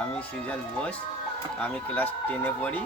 আমি সুজল বোস। আমি ক্লাস 10-এ পড়ি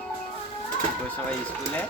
গোসাবা স্কুলে।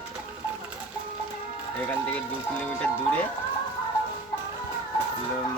এখান থেকে 2 কিলোমিটার দূরে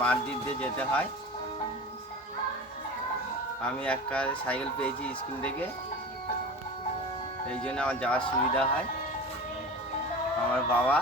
মাঠ দিয়ে যেতে হয়। আমি একটা সাইকেল পেয়েছি স্কুল থেকে, এই জন্য আমার যাওয়ার সুবিধা হয়। আমার বাবা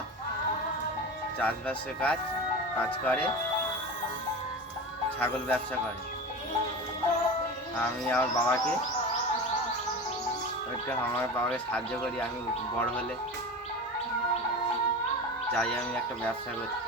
চাষবাসের কাজ করে, ছাগল ব্যবসা করে। আমি আমার বাবাকে সাহায্য করি। আমি বড় হলে চাই আমি একটা ব্যবসা করতে,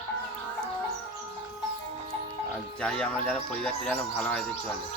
আর চাই আমার যেন পরিবারটা যেন ভালোভাবে চলে।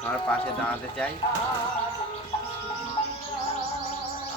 আমার পাশে দাঁড়াতে চাই,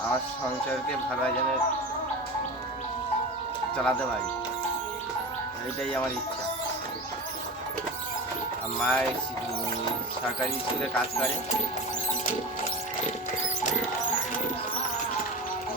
আমার সংসারকে ভালোভাবে যেন চালাতে পারি, এইটাই আমার ইচ্ছা। আমার সরকারি স্কুলে কাজ করে,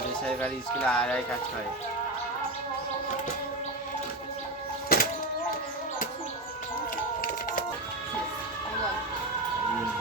বেসরকারি স্কুলে আড়াই কাজ করে।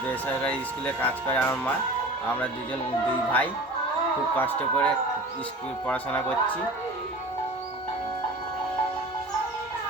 বেসরকারি স্কুলে কাজ করে আমার মা। আমরা দুই ভাই খুব কষ্ট করে স্কুল পড়াশোনা করছি।